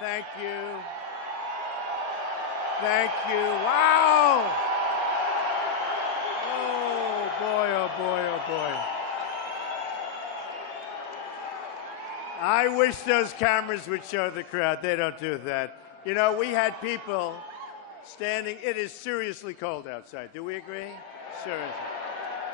Thank you. Thank you. Wow. Oh, boy, oh, boy, oh, boy. I wish those cameras would show the crowd. They don't do that. You know, we had people standing. It is seriously cold outside. Do we agree? Seriously.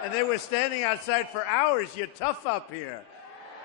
And they were standing outside for hours. You're tough up here.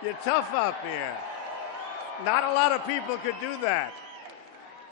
You're tough up here. Not a lot of people could do that.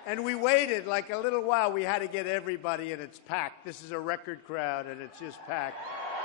And we waited like a little while. We had to get everybody in. It's packed. This is a record crowd, and it's just packed.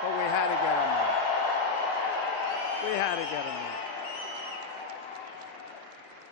But we had to get them there. We had to get them there.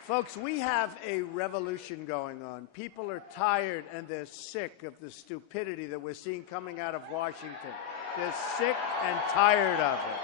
Folks, we have a revolution going on. People are tired and they're sick of the stupidity that we're seeing coming out of Washington. They're sick and tired of it.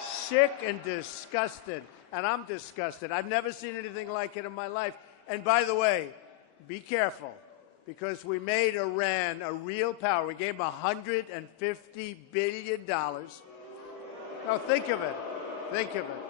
Sick and disgusted. And I'm disgusted. I've never seen anything like it in my life. And by the way, be careful, because we made Iran a real power. We gave them $150 billion. Now think of it. Think of it.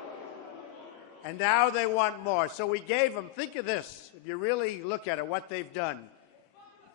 And now they want more. So we gave them, think of this, if you really look at it, what they've done.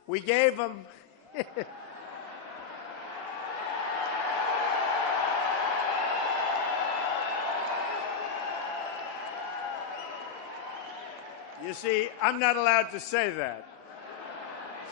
We gave them... You see, I'm not allowed to say that.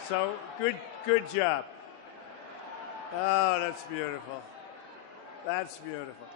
So, good job. Oh, that's beautiful. That's beautiful.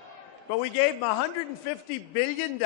But we gave them $150 billion.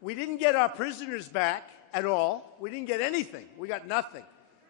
We didn't get our prisoners back at all. We didn't get anything. We got nothing.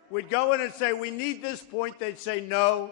We'd go in and say, we need this point. They'd say no.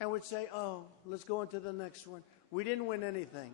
And we'd say, oh, let's go on to the next one. We didn't win anything.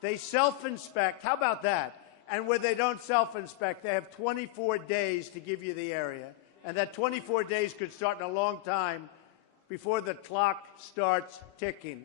They self-inspect. How about that? And where they don't self-inspect, they have 24 days to give you the area. And that 24 days could start in a long time before the clock starts ticking.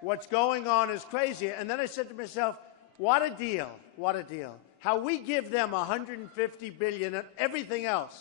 What's going on is crazy. And then I said to myself, what a deal. What a deal. How we give them $150 billion and everything else.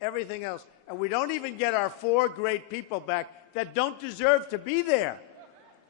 Everything else. And we don't even get our 4 great people back that don't deserve to be there.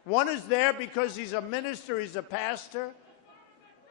One is there because he's a minister, he's a pastor.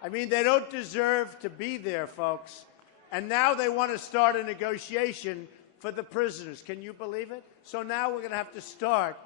I mean, they don't deserve to be there, folks. And now they want to start a negotiation for the prisoners. Can you believe it? So now we're going to have to start,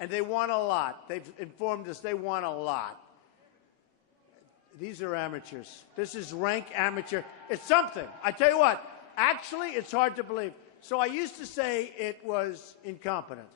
and they want a lot. They've informed us they want a lot. These are amateurs. This is rank amateur. It's something. I tell you what, actually, it's hard to believe. So I used to say it was incompetent.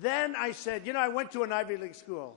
Then I said, you know, I went to an Ivy League school.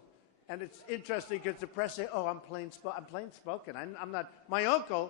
And it's interesting because the press say, oh, I'm plain spoken. I'm not. My uncle,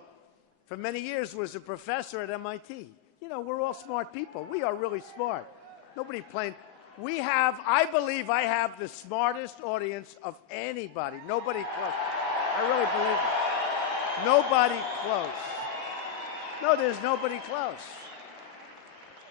for many years, was a professor at MIT. You know, we're all smart people. We are really smart. Nobody plain. We have, I believe I have the smartest audience of anybody. Nobody close. I really believe it. Nobody close. No, there's nobody close.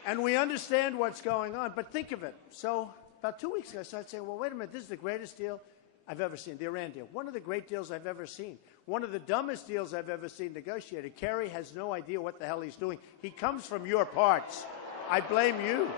And we understand what's going on. But think of it. So about 2 weeks ago, I started saying, well, wait a minute. This is the greatest deal I've ever seen, the Iran deal. One of the great deals I've ever seen. One of the dumbest deals I've ever seen negotiated. Kerry has no idea what the hell he's doing. He comes from your parts. I blame you.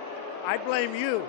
I blame you.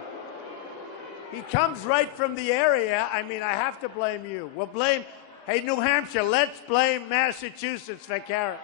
He comes right from the area. I mean, I have to blame you. We'll blame, hey, New Hampshire, let's blame Massachusetts for Kerry.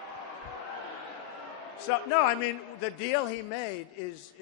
So, no, I mean, the deal he made is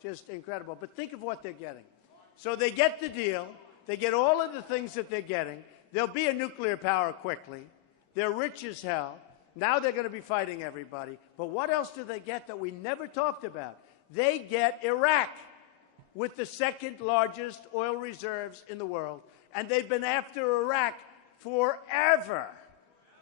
just incredible. But think of what they're getting. So they get the deal. They get all of the things that they're getting. There'll be a nuclear power quickly. They're rich as hell. Now they're going to be fighting everybody. But what else do they get that we never talked about? They get Iraq with the second largest oil reserves in the world. And they've been after Iraq forever.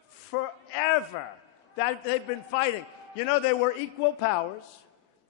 Forever. That they've been fighting. You know, they were equal powers.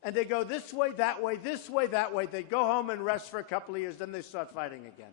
And they go this way, that way, this way, that way. They go home and rest for a couple of years. Then they start fighting again.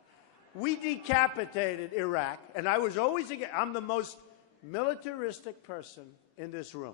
We decapitated Iraq. And I was always again. I'm the most militaristic person in this room.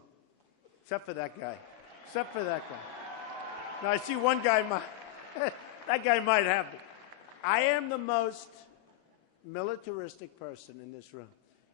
Except for that guy. Except for that guy. Now, I see one guy might. That guy might have it. I am the most militaristic person in this room.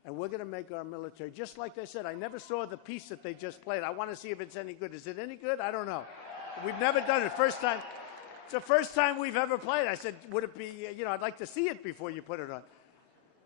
And we're going to make our military, just like they said. I never saw the piece that they just played. I want to see if it's any good. Is it any good? I don't know. We've never done it. First time. It's the first time we've ever played. I said, would it be, you know, I'd like to see it before you put it on.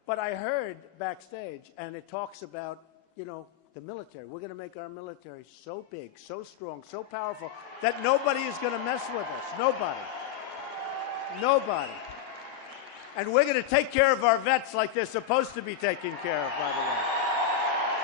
But I heard backstage, and it talks about, you know, The military. We're going to make our military so big, so strong, so powerful that nobody is going to mess with us. Nobody. Nobody. And we're going to take care of our vets like they're supposed to be taken care of, by the way.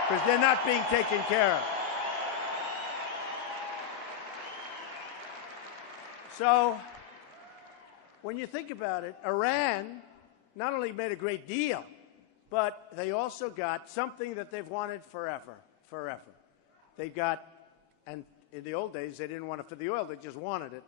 Because they're not being taken care of. So, when you think about it, Iran not only made a great deal, but they also got something that they've wanted forever. They got, and in the old days, they didn't want it for the oil, they just wanted it.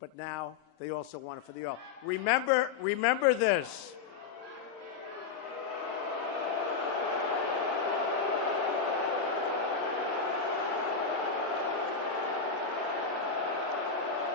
But now, they also want it for the oil. Remember this.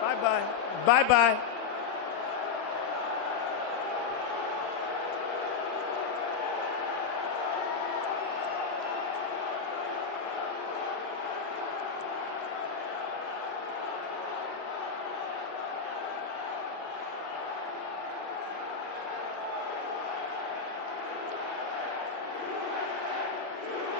Bye-bye. Bye-bye.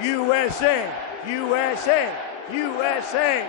USA, USA, USA.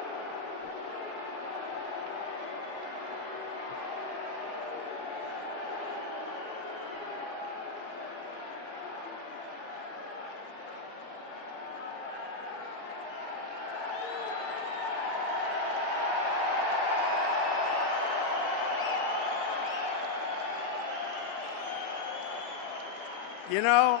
You know,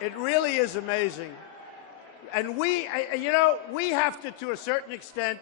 it really is amazing. And we have to a certain extent,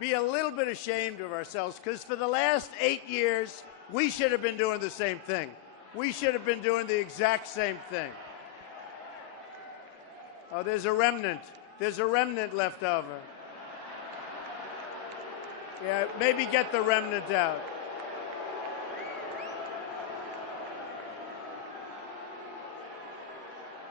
be a little bit ashamed of ourselves, because for the last 8 years, we should have been doing the same thing. We should have been doing the exact same thing. Oh, there's a remnant. There's a remnant left over. Yeah, maybe get the remnant out.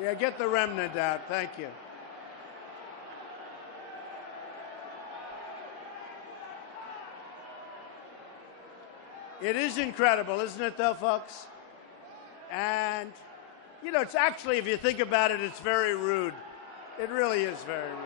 Yeah, get the remnant out. Thank you. It is incredible, isn't it, though, folks? And, you know, it's actually, if you think about it, it's very rude. It really is very rude.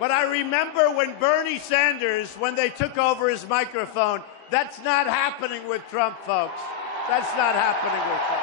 But I remember when Bernie Sanders, when they took over his microphone, that's not happening with Trump, folks. That's not happening with Trump.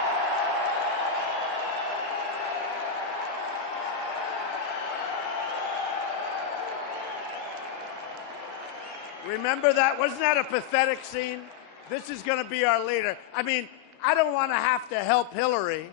Remember that? Wasn't that a pathetic scene? This is going to be our leader. I mean, I don't want to have to help Hillary.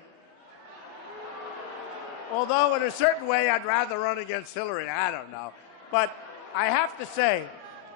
Although, in a certain way, I'd rather run against Hillary. I don't know. But I have to say,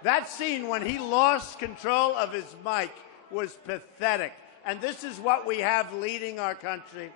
that scene when he lost control of his mic was pathetic. And this is what we have leading our country.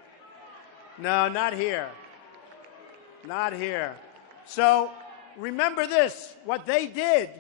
No, not here. Not here. So remember this. What they did,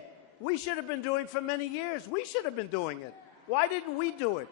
we should have been doing for many years. We should have been doing it. Why didn't we do it?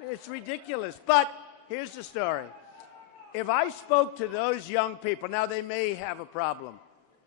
It's ridiculous. But here's the story. If I spoke to those young people, now they may have a problem.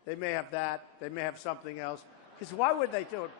They may have that. They may have something else. Because why would they do it?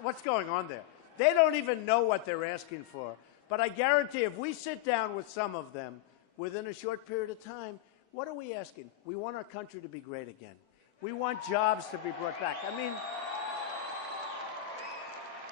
What's going on there? They don't even know what they're asking for. But I guarantee if we sit down with some of them within a short period of time, what are we asking? We want our country to be great again. We want jobs to be brought back. I mean,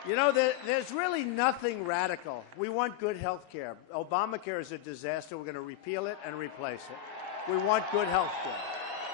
you know, there's really nothing radical. We want good health care. Obamacare is a disaster. We're going to repeal it and replace it. We want good health care.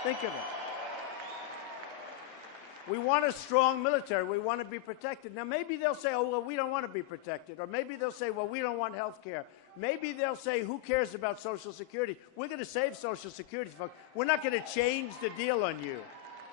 Think of it. We want a strong military. We want to be protected. Now, maybe they'll say, oh, well, we don't want to be protected. Or maybe they'll say, well, we don't want health care. Maybe they'll say, who cares about Social Security? We're going to save Social Security, folks. We're not going to change the deal on you.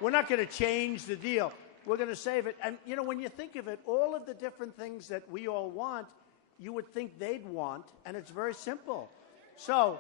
We're not going to change the deal. We're going to save it. And, you know, when you think of it, all of the different things that we all want you would think they'd want, and it's very simple. So,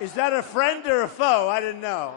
is that a friend or a foe? I didn't know.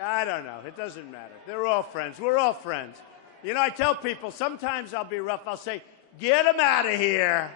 I don't know. It doesn't matter. They're all friends. We're all friends. You know, I tell people, sometimes I'll be rough. I'll say, get him out of here.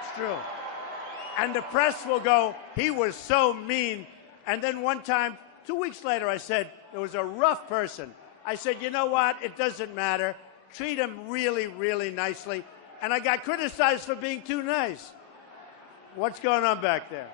It's true. And the press will go, he was so mean. And then one time, 2 weeks later, I said, it was a rough person. I said, you know what? It doesn't matter. Treat him really, really nicely. And I got criticized for being too nice. What's going on back there?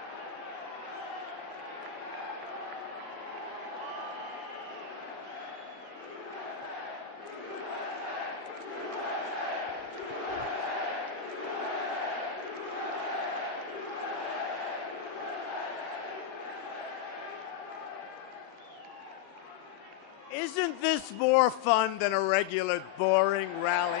Isn't this more fun than a regular boring rally?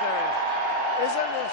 Seriously. Isn't this?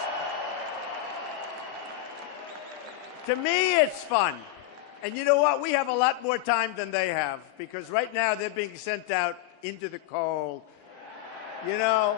To me, it's fun. And you know what? We have a lot more time than they have, because right now they're being sent out into the cold. You know?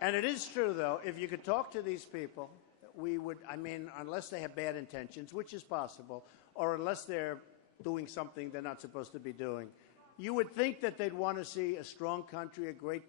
And it is true, though, if you could talk to these people, we would, I mean, unless they have bad intentions, which is possible, or unless they're doing something they're not supposed to be doing, you would think that they'd want to see a strong country, great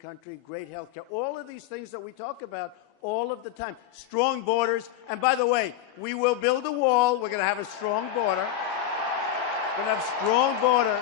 health care, all of these things that we talk about all of the time. Strong borders. And by the way, we will build a wall. We're going to have a strong border. We're going to have a strong border.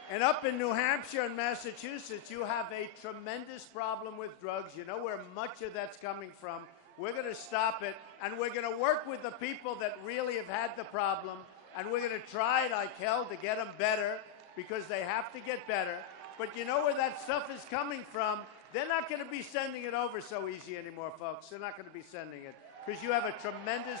And up in New Hampshire and Massachusetts, you have a tremendous problem with drugs. You know where much of that's coming from. We're going to stop it, and we're going to work with the people that really have had the problem, and we're going to try like hell to get them better, because they have to get better. But you know where that stuff is coming from? They're not going to be sending it over so easy anymore, folks. They're not going to be sending it, because you have a tremendous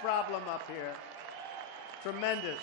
problem up here. Tremendous.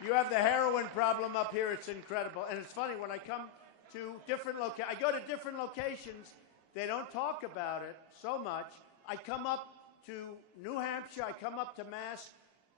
You have the heroin problem up here. It's incredible. And it's funny, when I come to different locations, I go to different locations, they don't talk about it so much. I come up to New Hampshire, I come up to Mass,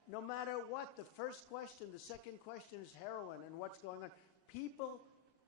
no matter what, the first question, the second question is heroin and what's going on. People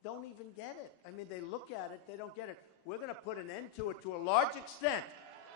don't even get it. I mean, they look at it, they don't get it. We're going to put an end to it to a large extent.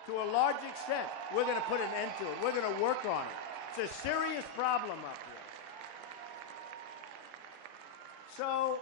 To a large extent, we're going to put an end to it. We're going to work on it. It's a serious problem up here. So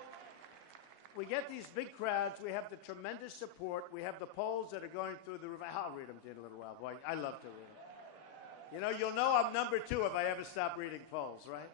we get these big crowds. We have the tremendous support. We have the polls that are going through the roof. I'll read them in a little while. Boy, I love to read them. You know, you'll know I'm number 2 if I ever stop reading polls, right?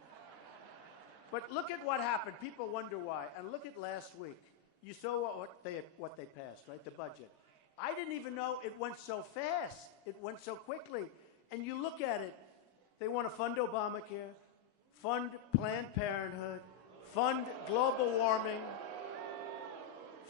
But look at what happened. People wonder why. And look at last week. You saw what they passed, right? The budget. I didn't even know it went so fast. It went so quickly. And you look at it. They want to fund Obamacare, fund Planned Parenthood, fund global warming,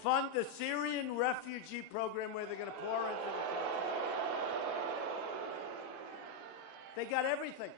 fund the Syrian refugee program where they're going to pour into the country. They got everything.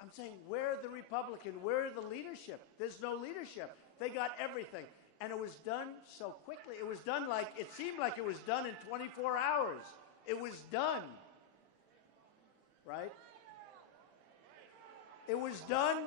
I'm saying, where are the Republicans? Where are the leadership? There's no leadership. They got everything. And it was done so quickly. It was done like, it seemed like it was done in 24 hours. It was done. Right? It was done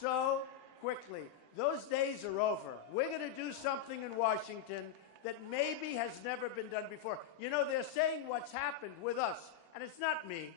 so quickly. Those days are over. We're going to do something in Washington that maybe has never been done before. You know, they're saying what's happened with us, and it's not me.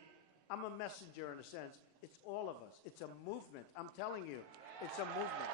I'm a messenger in a sense. It's all of us. It's a movement. I'm telling you, it's a movement.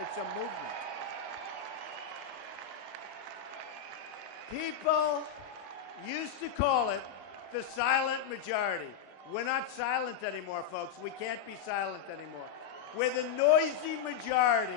It's a movement. People used to call it the silent majority. We're not silent anymore, folks. We can't be silent anymore. We're the noisy majority.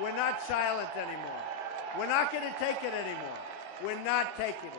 We're not silent anymore. We're not going to take it anymore. We're not taking it.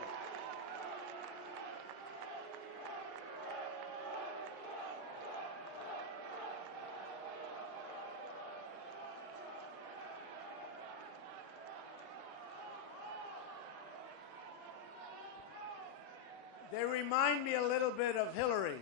They remind me a little bit of Hillary.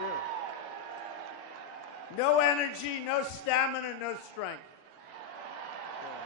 Yeah. No energy, no stamina, no strength. Yeah.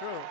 True.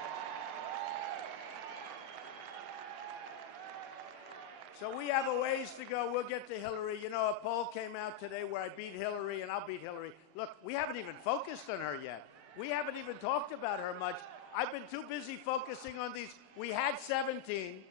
So we have a ways to go. We'll get to Hillary. You know, a poll came out today where I beat Hillary, and I'll beat Hillary. Look, we haven't even focused on her yet. We haven't even talked about her much. I've been too busy focusing on these. We had 17.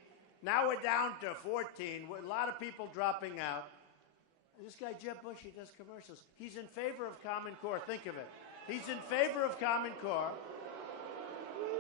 Now we're down to 14. With a lot of people dropping out. This guy, Jeb Bush, he does commercials. He's in favor of Common Core. Think of it. He's in favor of Common Core.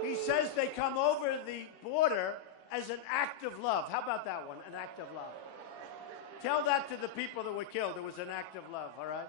He says they come over the border as an act of love. How about that one? An act of love. Tell that to the people that were killed. It was an act of love, all right?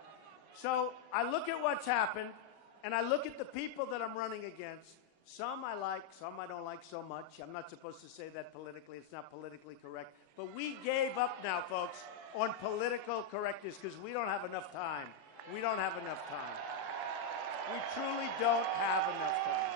So I look at what's happened, and I look at the people that I'm running against. Some I like, some I don't like so much. I'm not supposed to say that politically. It's not politically correct. But we gave up now, folks, on political correctness because we don't have enough time. We don't have enough time. We truly don't have enough time.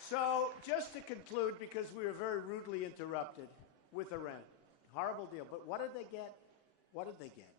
So just to conclude, because we were very rudely interrupted with Iran. Horrible deal. But what did they get? What did they get?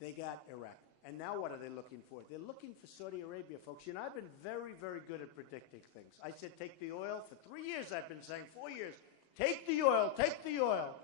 They got Iraq. And now what are they looking for? They're looking for Saudi Arabia, folks. You know, I've been very, very good at predicting things. I said take the oil. For 3 years I've been saying, 4 years, take the oil, take the oil.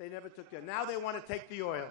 They never took it. Now they want to take the oil.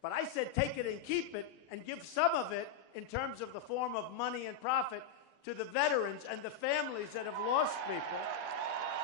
But I said take it and keep it and give some of it in terms of the form of money and profit to the veterans and the families that have lost people,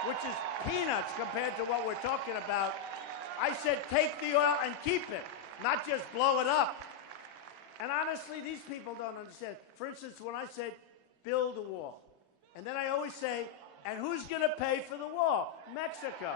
which is peanuts compared to what we're talking about. I said take the oil and keep it, not just blow it up. And honestly, these people don't understand. For instance, when I said build a wall, and then I always say, and who's going to pay for the wall? Mexico.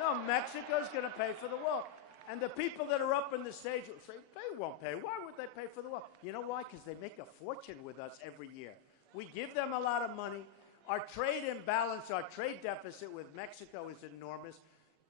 No, Mexico's going to pay for the wall. And the people that are up on the stage will say, they won't pay. Why would they pay for the wall? You know why? Because they make a fortune with us every year. We give them a lot of money. Our trade imbalance, our trade deficit with Mexico is enormous.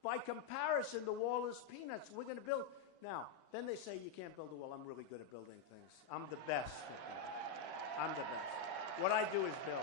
By comparison, the wall is peanuts. We're going to build. Now, then they say you can't build a wall. I'm really good at building things. I'm the best at that. I'm the best. What I do is build.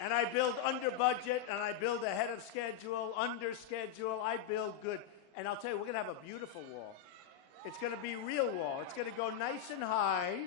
And I build under budget, and I build ahead of schedule, under schedule. I build good. And I'll tell you, we're going to have a beautiful wall. It's going to be real wall. It's going to go nice and high.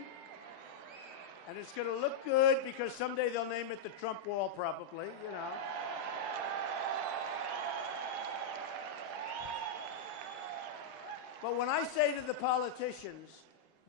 And it's going to look good because someday they'll name it the Trump wall probably, you know. But when I say to the politicians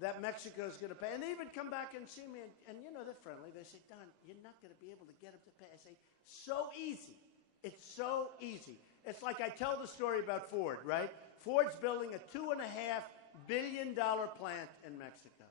that Mexico's going to pay, and they even come back and see me, and you know, they're friendly. They say, Don, you're not going to be able to get them to pay. I say, so easy. It's so easy. It's like I tell the story about Ford, right? Ford's building a $2.5 billion plant in Mexico.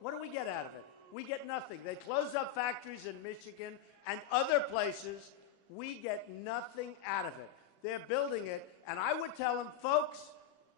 What do we get out of it? We get nothing. They close up factories in Michigan and other places. We get nothing out of it. They're building it, and I would tell them, folks,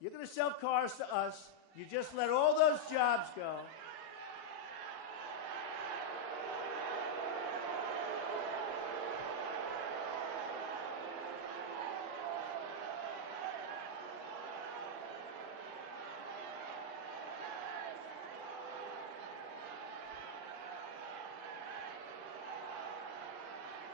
you're going to sell cars to us. You just let all those jobs go.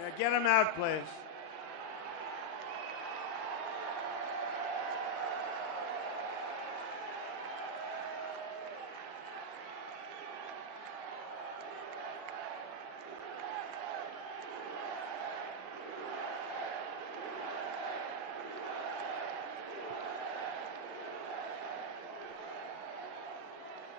Yeah, get them out, please.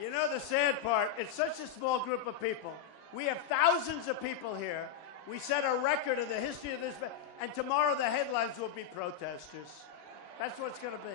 You know the sad part, it's such a small group of people. We have thousands of people here. We set a record in the history of this, and tomorrow the headlines will be protesters. That's what it's going to be.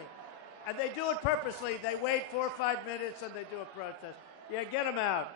And they do it purposely. They wait 4 or 5 minutes and they do a protest. Yeah, get them out.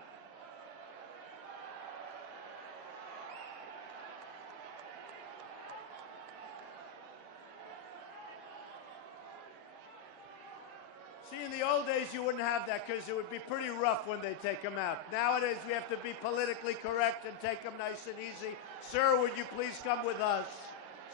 See, in the old days, you wouldn't have that because it would be pretty rough when they take them out. Nowadays, we have to be politically correct and take them nice and easy. Sir, would you please come with us?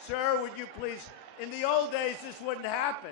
Sir, would you please? In the old days, this wouldn't happen.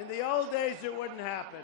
In the old days, it wouldn't happen.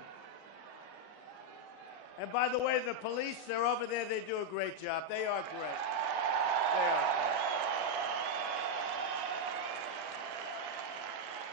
And by the way, the police, they're over there. They do a great job. They are great. They are great.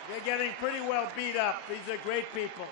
They're getting pretty well beat up. These are great people.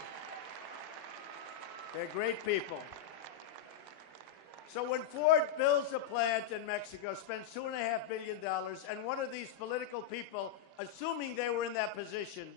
They're great people. So when Ford builds a plant in Mexico, spends $2.5 billion, and one of these political people, assuming they were in that position,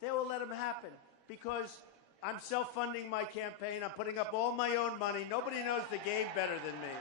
they will let him happen because I'm self-funding my campaign. I'm putting up all my own money. Nobody knows the game better than me.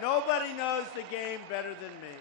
Nobody knows the game better than me.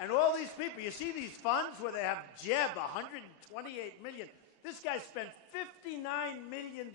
And all these people, you see these funds where they have Jeb, $128 million. This guy spent $59 million,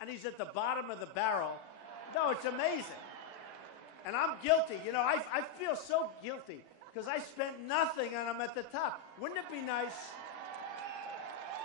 and he's at the bottom of the barrel. No, it's amazing. And I'm guilty. You know, I feel so guilty because I spent nothing and I'm at the top. Wouldn't it be nice?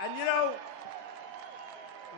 And, you know,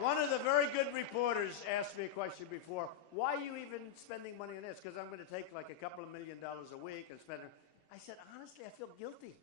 one of the very good reporters asked me a question before, why are you even spending money on this? Because I'm going to take like a couple of $1 million a week and spend it. I said, honestly, I feel guilty.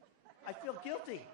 I feel guilty.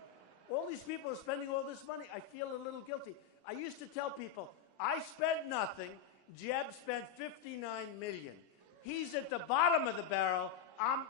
All these people are spending all this money. I feel a little guilty. I used to tell people, I spent nothing. Jeb spent $59 million. He's at the bottom of the barrel. I'm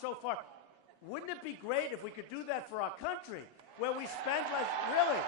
so far. Wouldn't it be great if we could do that for our country, where we spend less? Really?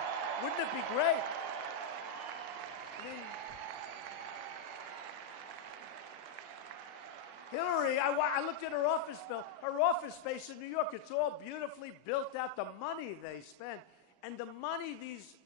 Wouldn't it be great? I mean, Hillary, I looked at her office bill, her office space in New York. It's all beautifully built out. The money they spend, and the money these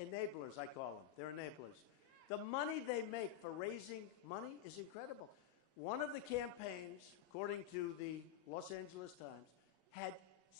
enablers, I call them, they're enablers. The money they make for raising money is incredible. One of the campaigns, according to the Los Angeles Times, had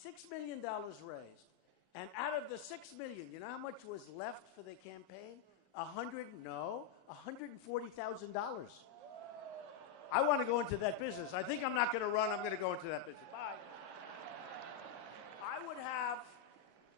$6 million raised. And out of the $6 million, you know how much was left for the campaign? $140,000. I want to go into that business. I think I'm not going to run. I'm going to go into that business. Bye. I would have,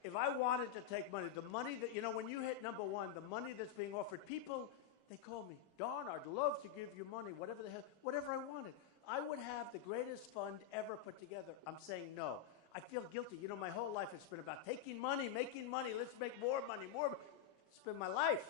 if I wanted to take money, the money that, you know, when you hit number one, the money that's being offered, people, they call me, Don, I'd love to give you money, whatever the hell, whatever I wanted. I would have the greatest fund ever put together. I'm saying no. I feel guilty. You know, my whole life it's been about taking money, making money. Let's make more money, more. It's been my life.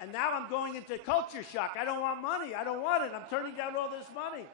And now I'm going into culture shock. I don't want money. I don't want it. I'm turning down all this money.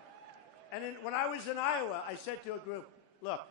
And then when I was in Iowa, I said to a group, look,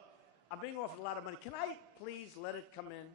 I'm being offered a lot of money. Can I please let it come in?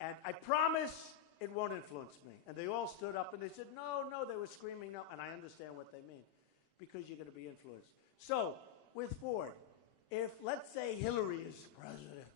And I promise it won't influence me. And they all stood up and they said, no, no. They were screaming no. And I understand what they mean because you're going to be influenced. So with Ford, if let's say Hillary is president,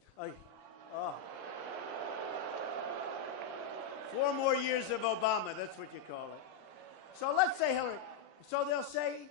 4 more years of Obama, that's what you call it. So let's say Hillary. So they'll say,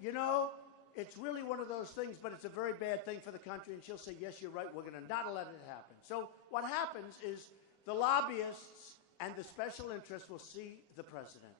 you know, it's really one of those things, but it's a very bad thing for the country. And she'll say, yes, you're right. We're going to not let it happen. So what happens is the lobbyists and the special interests will see the president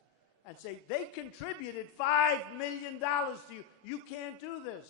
and say, they contributed $5 million to you. You can't do this.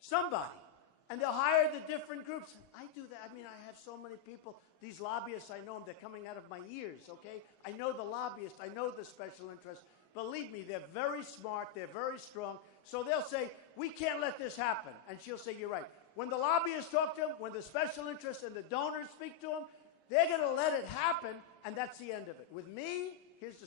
Somebody. And they'll hire the different groups. I do that. I mean, I have so many people. These lobbyists, I know them. They're coming out of my ears, okay? I know the lobbyists. I know the special interests. Believe me, they're very smart. They're very strong. So they'll say, we can't let this happen. And she'll say, you're right. When the lobbyists talk to him, when the special interests and the donors speak to him, they're going to let it happen, and that's the end of it. With me, here's the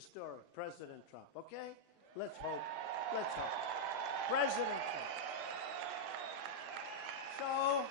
story. President Trump, okay? Let's hope. Let's hope. President Trump. So,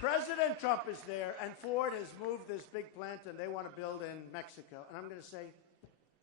President Trump is there, and Ford has moved this big plant, and they want to build in Mexico. And I'm going to say,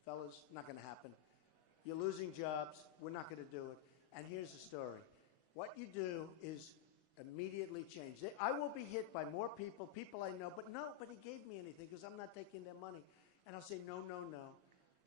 fellas, not going to happen. You're losing jobs. We're not going to do it. And here's the story. What you do is immediately change. I will be hit by more people I know, but nobody gave me anything because I'm not taking their money. And I'll say, no, no, no.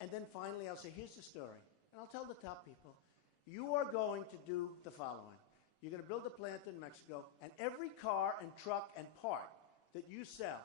And then finally I'll say, here's the story. And I'll tell the top people, you are going to do the following. You're going to build a plant in Mexico, and every car and truck and part that you sell,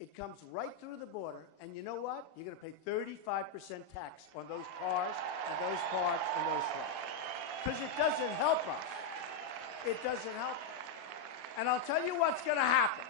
it comes right through the border, and you know what? You're going to pay 35% tax on those cars and those parts and those trucks. Because it doesn't help us. It doesn't help us. And I'll tell you what's going to happen.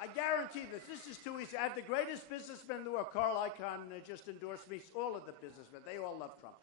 I guarantee this. This is too easy. I have the greatest businessmen in the world. Carl Icahn just endorsed me. All of the businessmen. They all love Trump.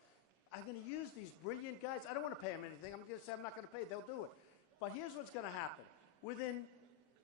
I'm going to use these brilliant guys. I don't want to pay them anything. I'm going to say I'm not going to pay. They'll do it. But here's what's going to happen. Within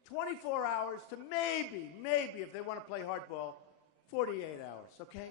24 hours to maybe, if they want to play hardball, 48 hours, okay?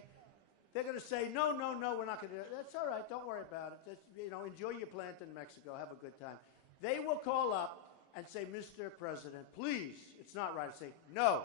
They're going to say, no, we're not going to do it. That's all right. Don't worry about it. Just, enjoy your plant in Mexico. Have a good time. They will call up and say, Mr. President, please, it's not right. I say, no,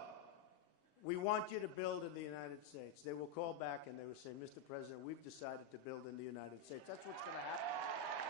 we want you to build in the United States. They will call back and they will say, Mr. President, we've decided to build in the United States. That's what's going to happen.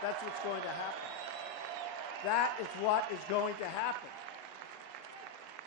That's what's going to happen. That is what is going to happen.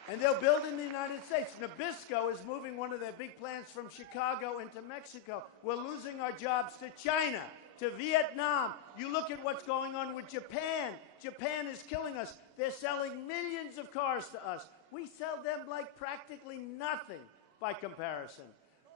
And they'll build in the United States. Nabisco is moving one of their big plants from Chicago into Mexico. We're losing our jobs to China, to Vietnam. You look at what's going on with Japan. Japan is killing us. They're selling millions of cars to us. We sell them like practically nothing by comparison.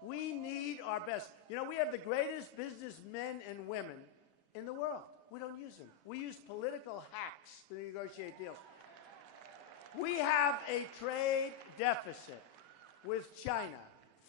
We need our best. We have the greatest businessmen and women in the world. We don't use them. We use political hacks to negotiate deals. We have a trade deficit with China,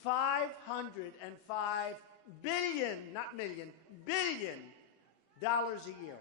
$505 billion, not million, billion dollars a year.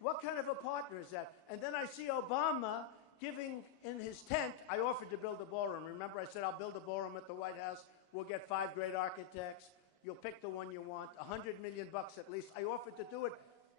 What kind of a partner is that? And then I see Obama giving in his tent. I offered to build a ballroom. Remember, I said I'll build a ballroom at the White House. We'll get 5 great architects. You'll pick the one you want. $100 million at least. I offered to do it.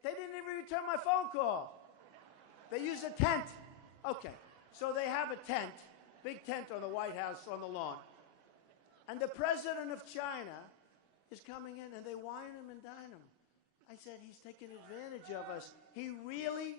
They didn't even return my phone call. They use a tent. Okay. So they have a tent, big tent on the White House on the lawn. And the president of China is coming in and they wine him and dine him. I said, he's taking advantage of us. He really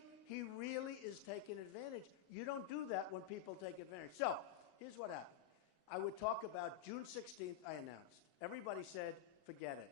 is taking advantage. You don't do that when people take advantage. So here's what happened. I would talk about June 16th, I announced. Everybody said, forget it.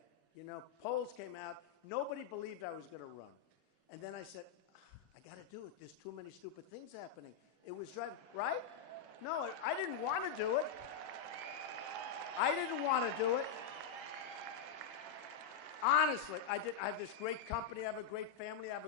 Polls came out. Nobody believed I was going to run. And then I said, I got to do it. There's too many stupid things happening. It was driving, right? No, I didn't want to do it. I didn't want to do it. Honestly, I have this great company. I have a great family. I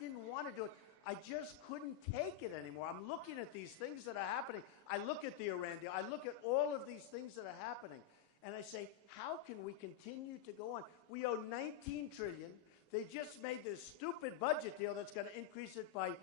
didn't want to do it. I just couldn't take it anymore. I'm looking at these things that are happening. I look at the Iran deal. I look at all of these things that are happening. And I say, how can we continue to go on? We owe $19 trillion. They just made this stupid budget deal that's going to increase it by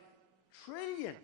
trillions.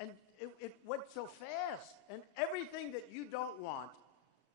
And it went so fast. And everything that you don't want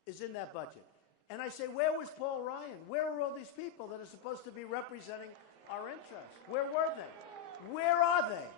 is in that budget. And I say, where was Paul Ryan? Where are all these people that are supposed to be representing our interests? Where were they? Where are they?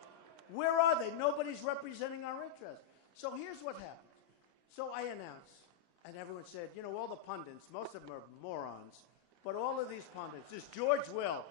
Where are they? Nobody's representing our interests. So here's what happened. So I announced, and everyone said, all the pundits, most of them are morons, but all of these pundits, this George Will,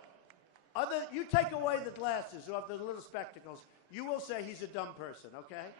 you take away the glasses or the little spectacles, you will say he's a dumb person, okay?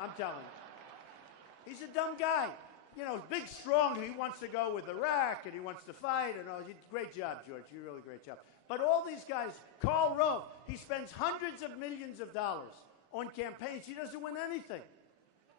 I'm telling you. He's a dumb guy. Big, strong, he wants to go with Iraq and he wants to fight and all. Great job, George. You really great job. But all these guys, Karl Rove, he spends hundreds of millions of dollars on campaigns. He doesn't win anything.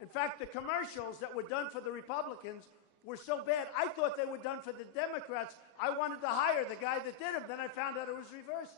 In fact, the commercials that were done for the Republicans were so bad, I thought they were done for the Democrats. I wanted to hire the guy that did them. Then I found out it was reversed.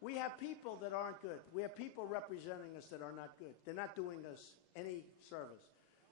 We have people that aren't good. We have people representing us that are not good. They're not doing us any service.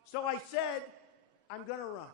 So I said, I'm going to run.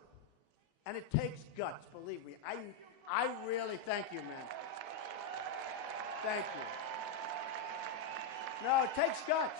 And it takes guts, believe me. I really thank you, man. Thank you. No, it takes guts.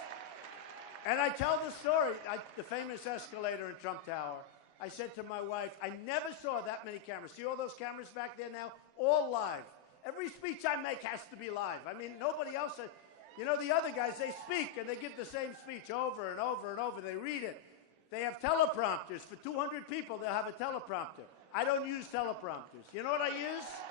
And I tell the story, the famous escalator in Trump Tower. I said to my wife, I never saw that many cameras. See all those cameras back there now? All live. Every speech I make has to be live. I mean, nobody else says. The other guys, they speak and they give the same speech over and over and over. They read it. They have teleprompters. For 200 people, they'll have a teleprompter. I don't use teleprompters. You know what I use?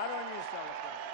I don't use teleprompters.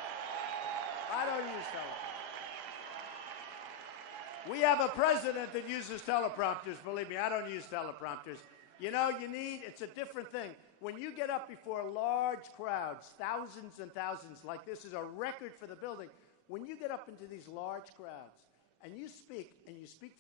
We have a president that uses teleprompters. Believe me, I don't use teleprompters. It's a different thing. When you get up before large crowds, thousands and thousands, like this is a record for the building. When you get up into these large crowds and you speak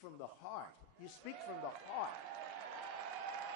from the heart,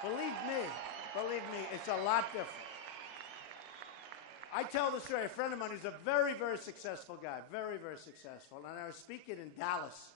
Believe me, it's a lot different. I tell the story. A friend of mine who's a very, very successful guy, very, very successful, and I was speaking in Dallas,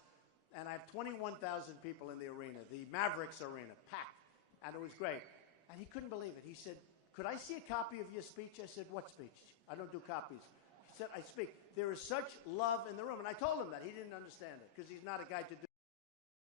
and I have 21,000 people in the arena, the Mavericks arena, packed, and it was great. And he couldn't believe it. He said, "Could I see a copy of your speech?" I said, "What speech? I don't do copies." He said, "I speak." There is such love in the room. And I told him that. He didn't understand it because he's not a guy to do